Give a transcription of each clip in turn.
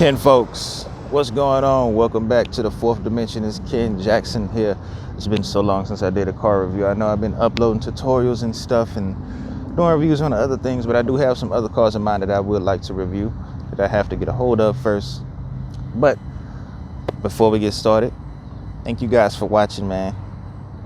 Ken folks, what's going on? Welcome back to the fourth dimension. It's Ken Jackson here. It's been so long since I did a car review. I know I've been uploading tutorials and stuff and doing reviews on other things, but I do have some other cars in mind that I would like to review that I have to get a hold of first. But before we get started, thank you guys for watching, man.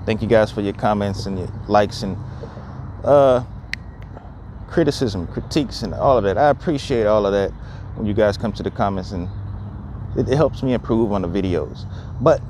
Thank you guys for your comments and your likes and criticism, critiques, and all of that. I appreciate all of that when you guys come to the comments, and it helps me improve on the videos. But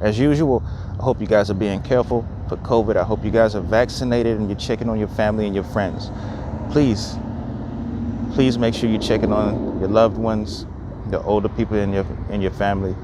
as usual, I hope you guys are being careful for COVID. I hope you guys are vaccinated and you're checking on your family and your friends. Please make sure you're checking on your loved ones, the older people in your family.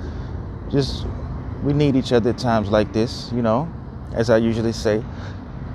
We need each other at times like this, you know. As I usually say,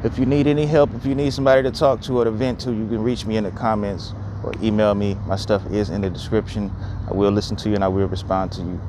if you need any help, if you need somebody to talk to or to vent to, you can reach me in the comments or email me. My stuff is in the description. I will listen to you and I will respond to you.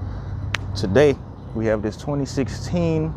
Today, we have this 2016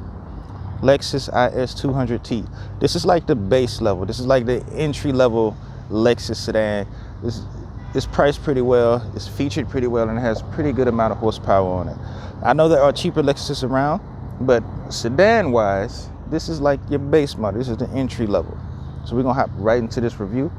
Lexus IS200T. This is like the base level. This is like the entry level Lexus sedan. It's priced pretty well. It's featured pretty well and it has a pretty good amount of horsepower on it. I know there are cheaper Lexuses around, but sedan wise, this is like your base model. This is the entry level. So we're gonna hop right into this review.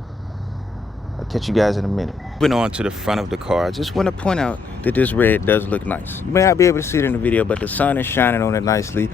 I'll catch you guys in a minute. Moving on to the front of the car, I just want to point out that this red does look nice. You may not be able to see it in the video, but the sun is shining on it nicely.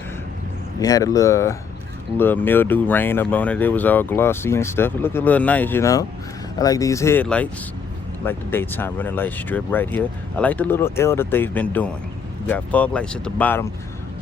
You had a little mildew rain up on it. It was all glossy and stuff. It looked a little nice, you know. I like these headlights. I like the daytime running light strip right here. I like the little L that they've been doing. You got fog lights at the bottom,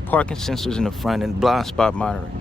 parking sensors in the front, and blind spot monitoring.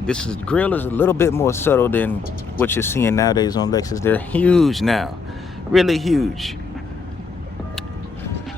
This grill is a little bit more subtle than what you're seeing nowadays on Lexus. They're huge now, really huge.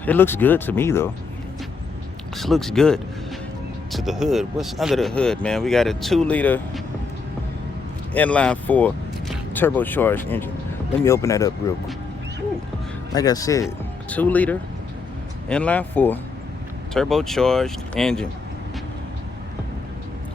It looks good to me though. This looks good. To the hood, what's under the hood, man? We got a 2-liter inline 4 turbocharged engine. Let me open that up real quick. Like I said, 2-liter inline 4 turbocharged engine.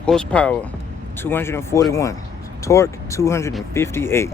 Horsepower 241, torque 258.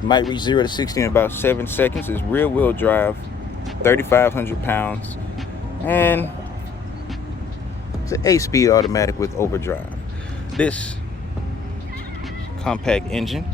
Might reach 0 to 60 in about 7 seconds. It's rear wheel drive, 3,500 pounds, and it's an 8-speed automatic with overdrive. This compact engine,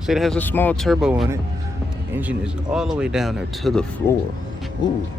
so it has a small turbo on it. The engine is all the way down there to the floor. Ooh.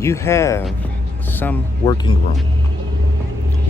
You have some working room.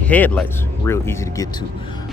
Headlights real easy to get to.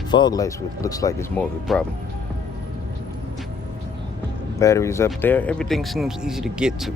Fog lights looks like it's more of a problem. Batteries up there. Everything seems easy to get to,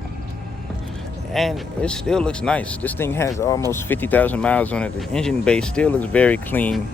and it still looks nice. This thing has almost 50,000 miles on it. The engine base still looks very clean.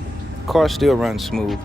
Car still runs smooth,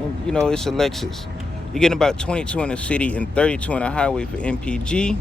and you know, it's a Lexus. You're getting about 22 in the city and 32 on the highway for MPG,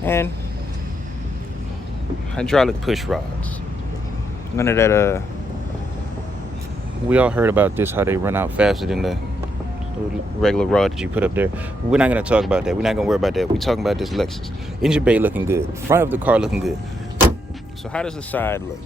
and hydraulic push rods. None of that, we all heard about this, how they run out faster than the regular rod that you put up there. We're not going to talk about that. We're not going to worry about that. We're talking about this Lexus. Engine bay looking good. Front of the car looking good. So how does the side look?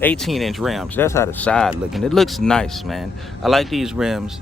18-inch rims. That's how the side looking. It looks nice, man. I like these rims.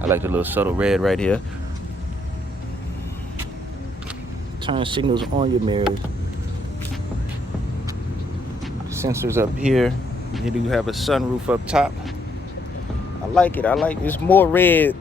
I like the little subtle red right here. Turn signals on your mirrors. Sensors up here. You do have a sunroof up top. I like it. It's more red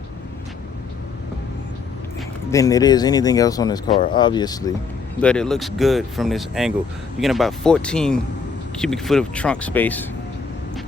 than it is anything else on this car, obviously, but it looks good from this angle. You get about 14 cubic foot of trunk space.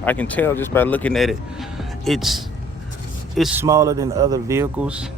I can tell just by looking at it. It's smaller than other vehicles.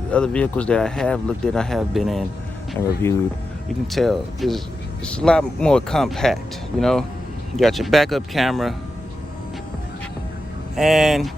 The other vehicles that I have looked at, I have been in and reviewed. You can tell it's a lot more compact, you know. You got your backup camera, and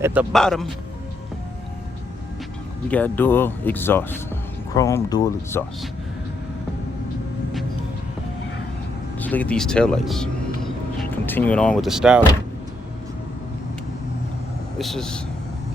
at the bottom you got dual exhaust, chrome dual exhaust. Just look at these taillights. Continuing on with the styling, this is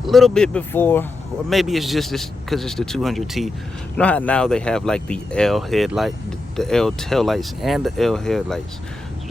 a little bit before, or maybe it's just this because it's the 200T. You know how now they have like the L headlight, the L taillights, and the L headlights.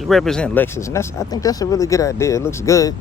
Represent Lexus, and I think that's a really good idea. It looks good,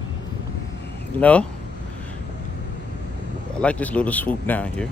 you know. I like this little swoop down here.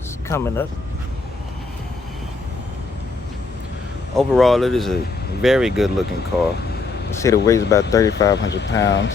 It's coming up. Overall, it is a very good looking car. I said it weighs about 3,500 pounds.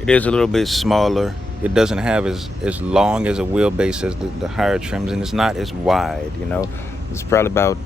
It is a little bit smaller. It doesn't have as long as a wheelbase as the higher trims, and it's not as wide, you know. It's probably about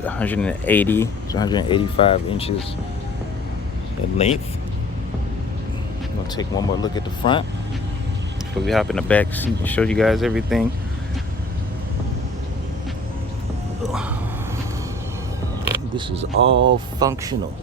180 to 185 inches in length. I'm gonna take one more look at the front before we hop in the back seat and show you guys everything. This is all functional.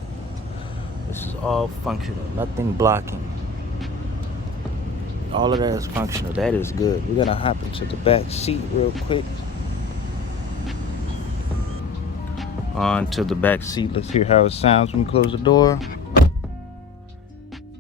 This is all functional, nothing blocking. All of that is functional. That is good. We're gonna hop into the back seat real quick. On to the back seat. Let's hear how it sounds when we close the door.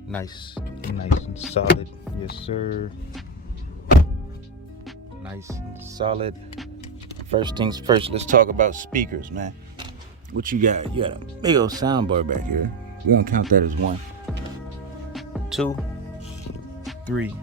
Nice and solid. Yes, sir. Nice and solid. First things first, let's talk about speakers, man. What you got? You got a big old sound bar back here. We're gonna count that as 1, 2, 3,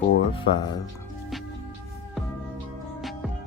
4, 5.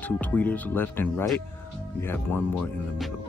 2 tweeters left and right. You have 1 more in the middle.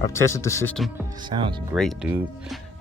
I've tested the system. It sounds great, dude.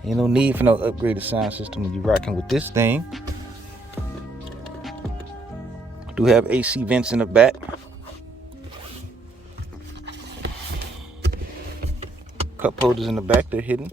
Ain't no need for no upgraded sound system when you're rocking with this thing. Do have AC vents in the back. Cup holders in the back, they're hidden.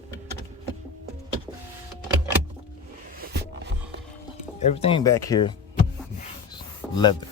Everything back here is leather.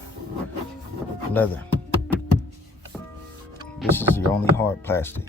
This is your only hard plastic.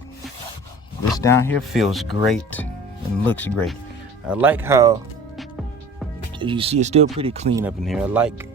This down here feels great and looks great. I like how, as you see, it's still pretty clean up in here. I like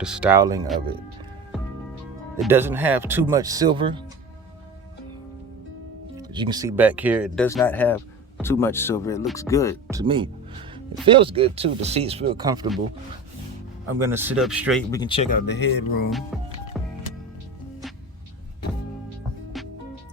the styling of it. It doesn't have too much silver. As you can see back here, it does not have too much silver. It looks good to me. It feels good too. The seats feel comfortable. I'm gonna sit up straight. We can check out the headroom.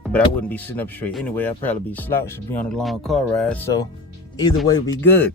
But I wouldn't be sitting up straight anyway. I'd probably be slouched to be on a long car ride. So either way, we good.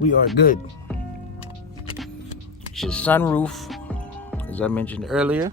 We are good. It's your sunroof, as I mentioned earlier.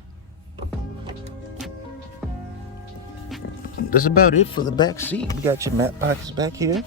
That's about it for the back seat. You got your mat pockets back here.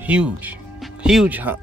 Huge hump.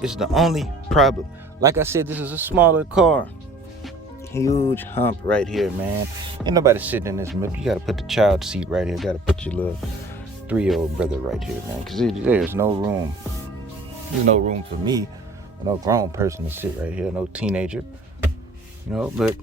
It's the only problem. Like I said, this is a smaller car. Huge hump right here, man. Ain't nobody sitting in this middle. You gotta put the child seat right here. Gotta put your little 3-year-old brother right here, man. Cause there's no room. There's no room for me. No grown person to sit right here. No teenager. You know, but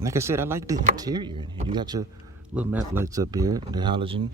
like I said, I like the interior in here. You got your little map lights up here, the halogen.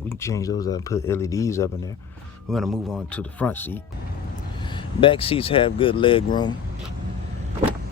We can change those out and put LEDs up in there. We're gonna move on to the front seat. Back seats have good leg room.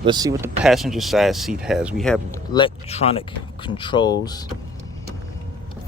Let's see what the passenger side seat has. We have electronic controls,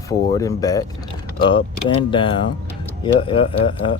forward and back, up and down. Yeah.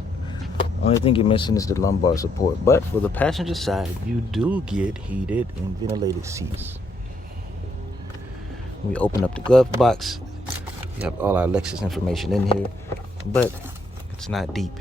Only thing you're missing is the lumbar support. But for the passenger side, you do get heated and ventilated seats. We open up the glove box. We have all our Lexus information in here, but it's not deep.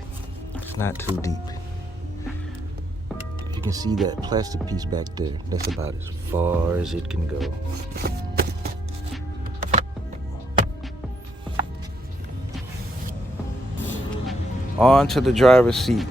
It's not too deep. You can see that plastic piece back there. That's about as far as it can go. On to the driver's seat.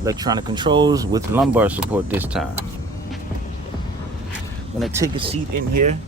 Electronic controls with lumbar support this time. I'm gonna take a seat in here.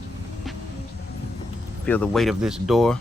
Feel the weight of this door.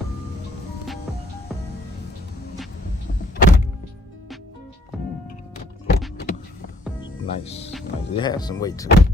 Nice. It has some weight to it.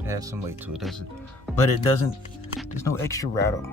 It has some weight to it, but it doesn't. There's no extra rattle.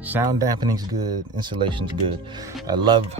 Sound dampening's good. Insulation's good. I love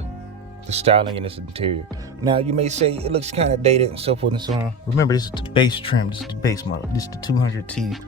the styling in this interior. Now you may say it looks kind of dated and so forth and so on. Remember, this is the base trim. This is the base model. This is the 200T,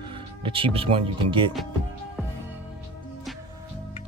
the cheapest one you can get.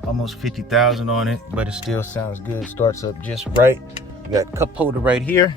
Almost 50,000 on it, but it still sounds good. Starts up just right. You got cup holder right here.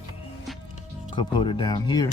Cup holder down here.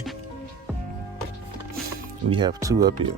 We have 2 up here.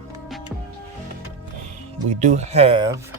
We do have,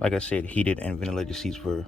like I said, heated and ventilated seats for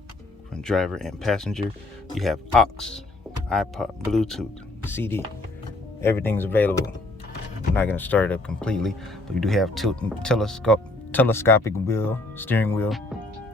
driver and passenger. You have aux, iPod, Bluetooth, CD. Everything's available. I'm not going to start it up completely, but you do have telescopic wheel, steering wheel,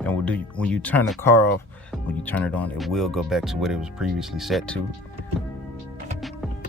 and when you turn the car off, when you turn it on, it will go back to what it was previously set to.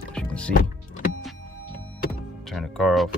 As you can see, turn the car off.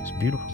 It's beautiful.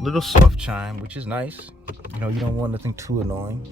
Little soft chime, which is nice. You know, you don't want nothing too annoying.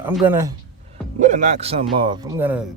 I'm gonna knock some off. I don't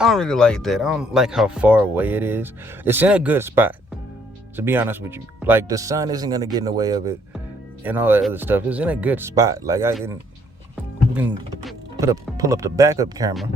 really like that. I don't like how far away it is. It's in a good spot, to be honest with you. Like, the sun isn't gonna get in the way of it and all that other stuff. It's in a good spot. Like, we can pull up the backup camera.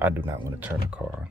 I do not want to turn the car on.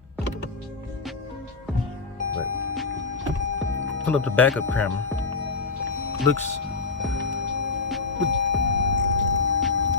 But pull up the backup camera.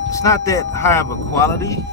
It's not that high of a quality.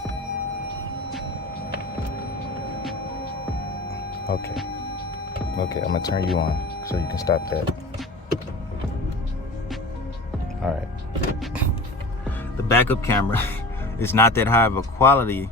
Okay, I'm gonna turn you on so you can stop that. All right. The backup camera is not that high of a quality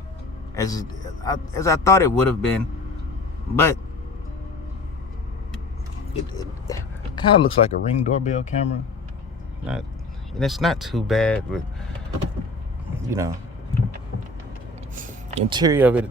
as I thought it would have been, but it kind of looks like a Ring doorbell camera. And it's not too bad, but you know, interior of it,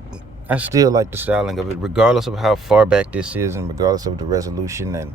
I still like the styling of it, regardless of how far back this is and regardless of the resolution and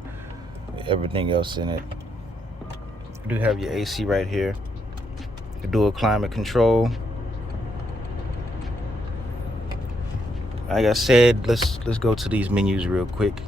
everything else in it. You do have your AC right here, the dual climate control. Like I said, let's go to these menus real quick.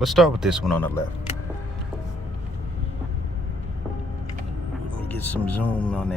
Let's start with this one on the left. Let me get some zoom on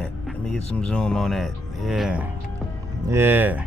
that. Yeah.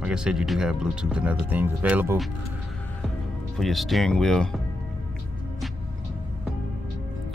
Like I said, you do have Bluetooth and other things available for your steering wheel.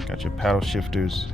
Got your paddle shifters.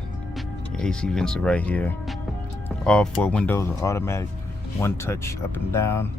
Your AC vents are right here. All 4 windows are automatic, one touch up and down.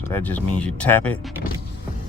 So that just means you tap it.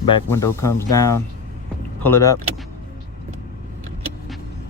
Back window comes down. Pull it up.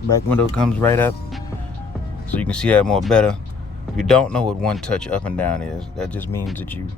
Back window comes right up. So you can see that more better. If you don't know what one touch up and down is, that just means that you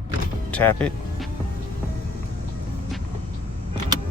tap it,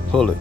pull it.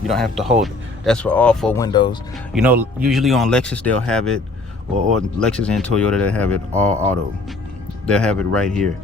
You don't have to hold it. That's for all 4 windows. You know, usually on Lexus they'll have it, or Lexus and Toyota, they'll have it all auto. They'll have it right here.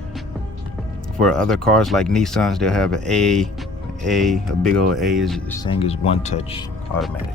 For other cars like Nissans, they'll have an A, a big old A is saying is one touch automatic.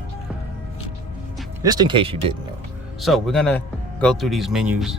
Just in case you didn't know. So we're gonna go through these menus.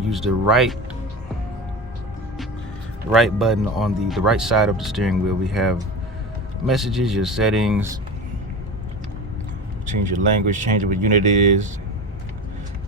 Use the right button on the right side of the steering wheel. We have messages, your settings, change your language, change what unit it is.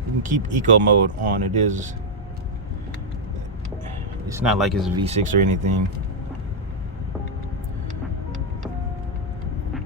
You can keep eco mode on. It's not like it's a V6 or anything.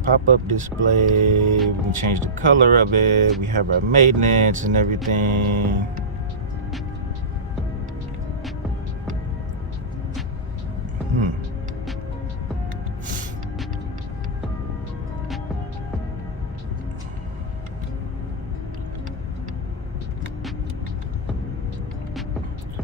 Pop-up display, we can change the color of it. We have our maintenance and everything.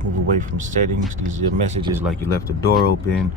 Move away from settings. These are messages like you left the door open,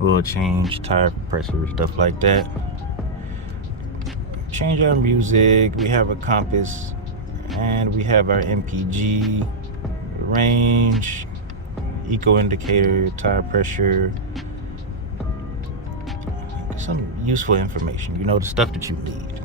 oil change, tire pressure, stuff like that. Change our music. We have a compass, and we have our MPG, range, eco indicator, tire pressure, some useful information, you know, the stuff that you need.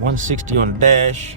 160 on the dash,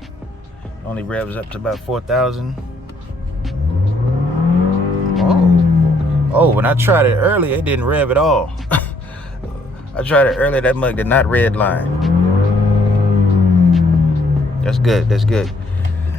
only revs up to about 4,000. Oh, when I tried it earlier, it didn't rev at all. I tried it earlier, that mug did not red line. That's good.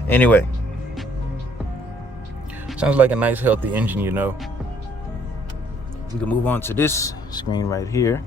Anyway, sounds like a nice healthy engine, you know. We can move on to this screen right here.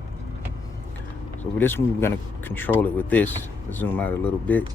So So for this one, we're gonna control it with this. Zoom out a little bit.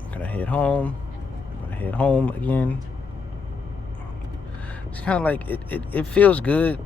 I'm gonna head home. I'm gonna head home again. It's kind of like it feels good,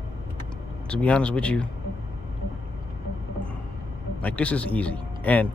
to be honest with you. Like, this is easy. And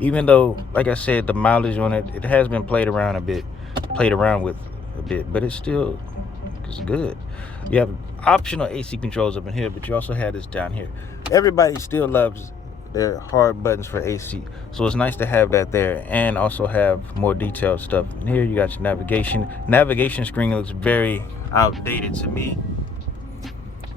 even though, like I said, the mileage on it, it has been played around with a bit, but it's still good. You have optional AC controls up in here, but you also have this down here. Everybody still loves their hard buttons for AC, so it's nice to have that there, and also have more detailed stuff in here. You got your navigation screen. Looks very outdated to me,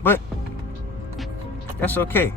but that's okay.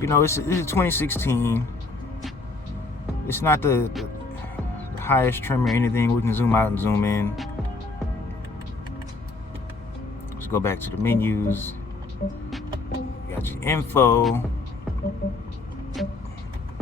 You know, this is 2016. It's not the highest trim or anything. We can zoom out and zoom in. Let's go back to the menus. You got your info.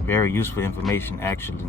Very useful information, actually.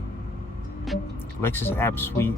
Lexus app suite,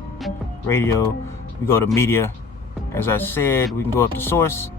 radio. We go to media. As I said, we can go up to source,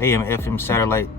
AM, FM, satellite,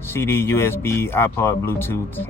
CD, USB, iPod, Bluetooth,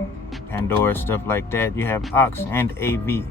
Pandora, stuff like that. You have aux and AV.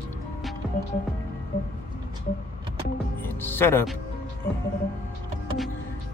In setup,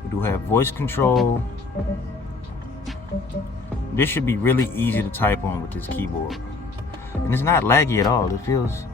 we do have voice control. This should be really easy to type on with this keyboard, and it's not laggy at all. It feels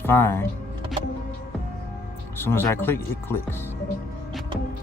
fine. As soon as I click, it clicks.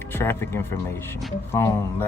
Traffic information, phone.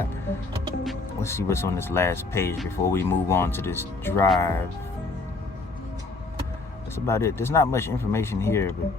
Let's see what's on this last page before we move on to this drive. That's about it. There's not much information here, but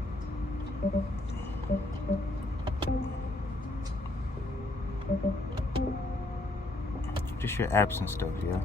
just your apps and stuff, yeah.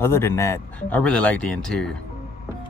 Other than that, I really like the interior.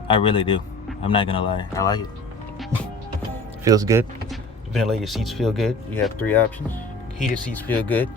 I really do. I'm not gonna lie. I like it. Feels good. Ventilated seats feel good. You have 3 options. Heated seats feel good.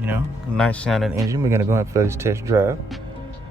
You know, nice sounding engine. We're gonna go ahead for this test drive.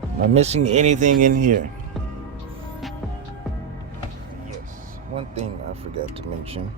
Am I missing anything in here? Yes. One thing I forgot to mention.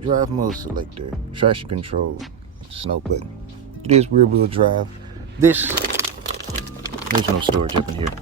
Drive mode selector, traction control, snow button. It is rear wheel drive. There's no storage up in here.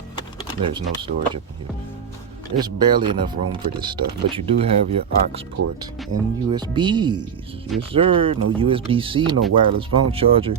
There's no storage up in here. There's barely enough room for this stuff, but you do have your aux port and USBs. Yes, sir. No USB-C, no wireless phone charger.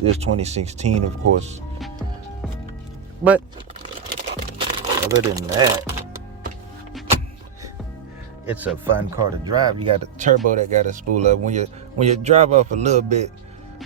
It's 2016, of course. But other than that, it's a fun car to drive. You got the turbo that got to spool up. When you drive off a little bit,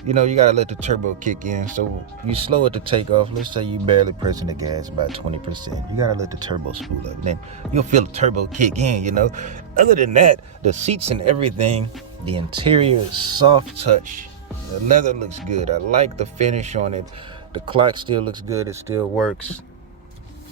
you know, you gotta let the turbo kick in. So you slow it to take off. Let's say you barely pressing the gas about 20%. You gotta let the turbo spool up. Then you'll feel the turbo kick in, you know. Other than that, the seats and everything, the interior is soft touch. The leather looks good. I like the finish on it. The clock still looks good. It still works.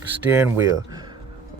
The steering wheel,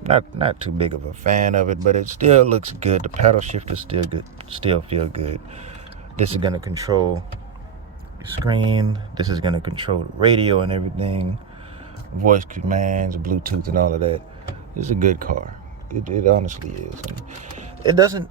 not too big of a fan of it, but it still looks good. The paddle shift is still good. Still feel good. This is gonna control screen. This is going to control the radio and everything, voice commands, Bluetooth and all of that. It's a good car. It honestly is. And it doesn't,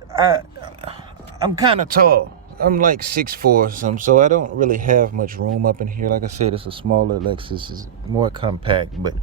I'm kind of tall. I'm like 6'4" or something, so I don't really have much room up in here. Like I said, it's a smaller Lexus. It's more compact, but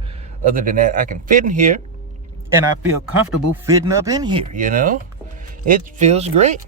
other than that, I can fit in here, and I feel comfortable fitting up in here, you know? It feels great.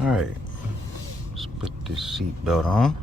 All right, let's put this seat belt on.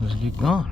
Let's get going.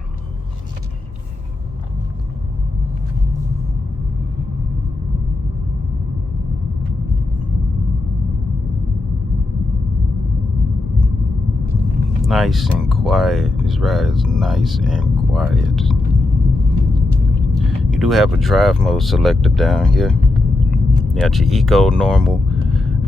Nice and quiet. This ride is nice and quiet. You do have a drive mode selector down here. You got your eco, normal,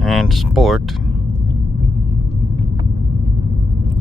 and sport.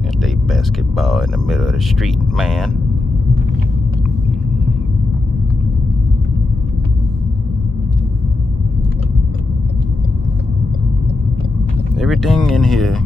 Got a basketball in the middle of the street, man. Everything in here.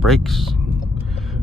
Brakes.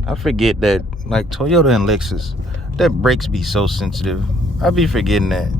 I forget that, like Toyota and Lexus, that brakes be so sensitive. I be forgetting that.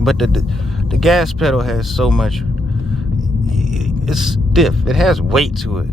But the gas pedal has so much, it's stiff. It has weight to it.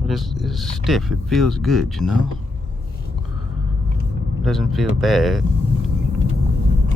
But it's stiff. It feels good, you know? It doesn't feel bad.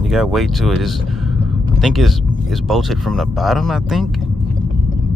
You got weight to it. I think it's bolted from the bottom, I think,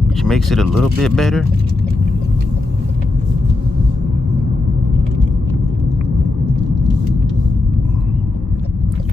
which makes it a little bit better.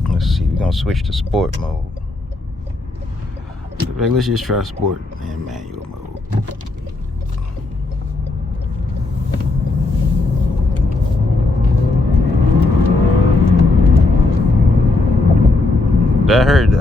Let's see, we're gonna switch to sport mode. Let's just try sport and manual mode.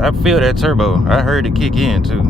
I feel that turbo. I heard it kick in too.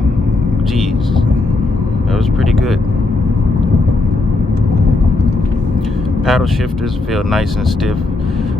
Jeez, that was pretty good. Paddle shifters feel nice and stiff,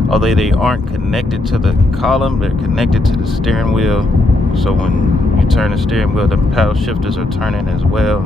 although they aren't connected to the column. They're connected to the steering wheel, so when you turn the steering wheel, the paddle shifters are turning as well.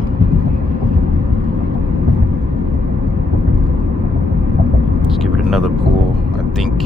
Let's give it another pull, I think.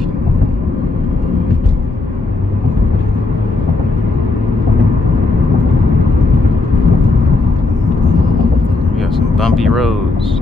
We got some bumpy roads.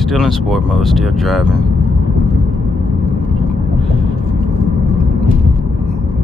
Still in sport mode, still driving.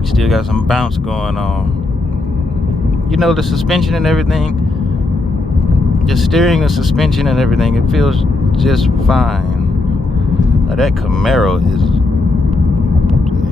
Still got some bounce going on. You know, the suspension and everything, just steering and suspension and everything, it feels just fine. Now that Camaro is,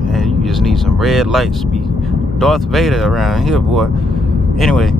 man, you just need some red lights. Be Darth Vader around here, boy. Anyway.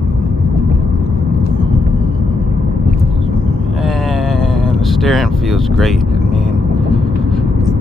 Steering feels great. I mean,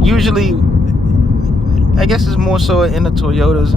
usually, I guess it's more so in the Toyotas.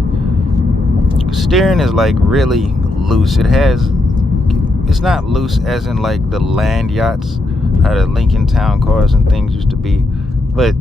Steering is like really loose. It's not loose as in like the land yachts, how the Lincoln Town cars and things used to be, but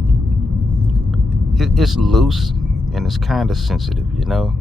it's loose and it's kind of sensitive, you know.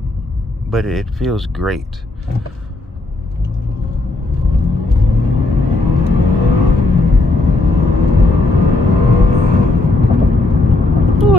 But it feels great.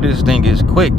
This thing is quick.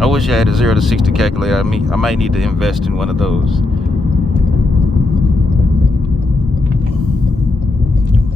I wish I had a 0 to 60 calculator. I might need to invest in one of those.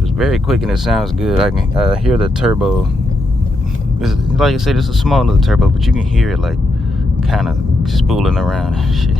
It's very quick and it sounds good. I can hear the turbo. Like I said, it's a small little turbo, but you can hear it like kind of spooling around and shit.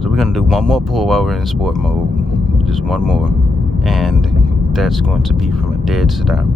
So we're gonna do one more pull while we're in sport mode. Just one more, and that's going to be from a dead stop.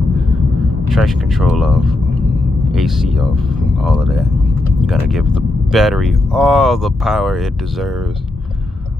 Traction control off, AC off, all of that. You're gonna give the battery all the power it deserves,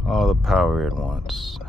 all the power it wants.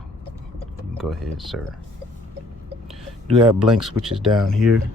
Go ahead, sir. Do have blank switches down here.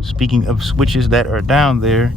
Speaking of switches that are down there,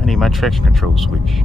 I need my traction control switch.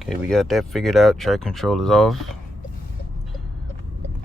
Okay, we got that figured out. Traction control is off.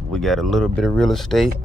We got a little bit of real estate.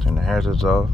Turn the hazards off.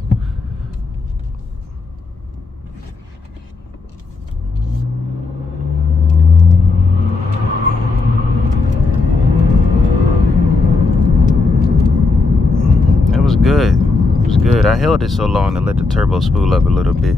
That was good. It was good. I held it so long to let the turbo spool up a little bit.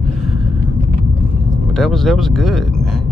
But that was good, man.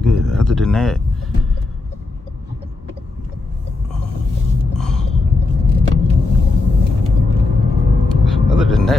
Good. Other than that,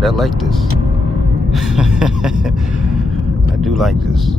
I like this. I do like this.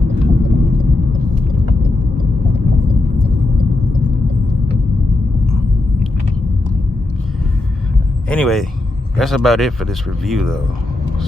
Anyway, that's about it for this review though.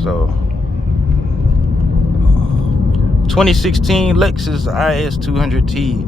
So 2016 Lexus IS200T. You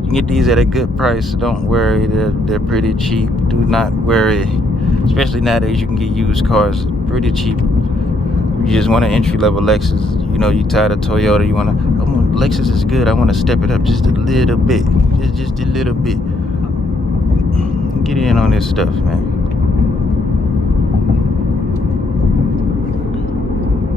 can get these at a good price. So don't worry, they're pretty cheap. Do not worry. especially nowadays. You can get used cars pretty cheap. You just want an entry-level Lexus. You know, you tired of Toyota. You want to, Lexus is good. I want to step it up just a little bit. Just a little bit. Get in on this stuff, man.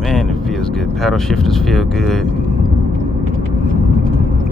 Man, it feels good. Paddle shifters feel good.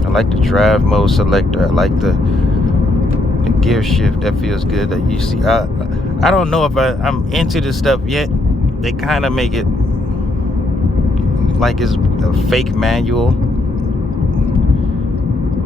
I like the drive mode selector. I like the gear shift. That feels good. That you see, I don't know if I'm into this stuff yet. They kind of make it like it's a fake manual.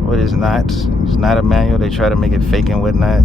But it's not. It's not a manual. They try to make it fake and whatnot.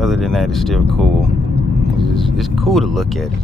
Other than that, it's still cool. It's cool to look at it.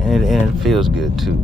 And it feels good too.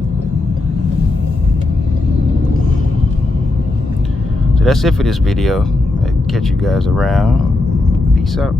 So that's it for this video. I'll catch you guys around. Peace out.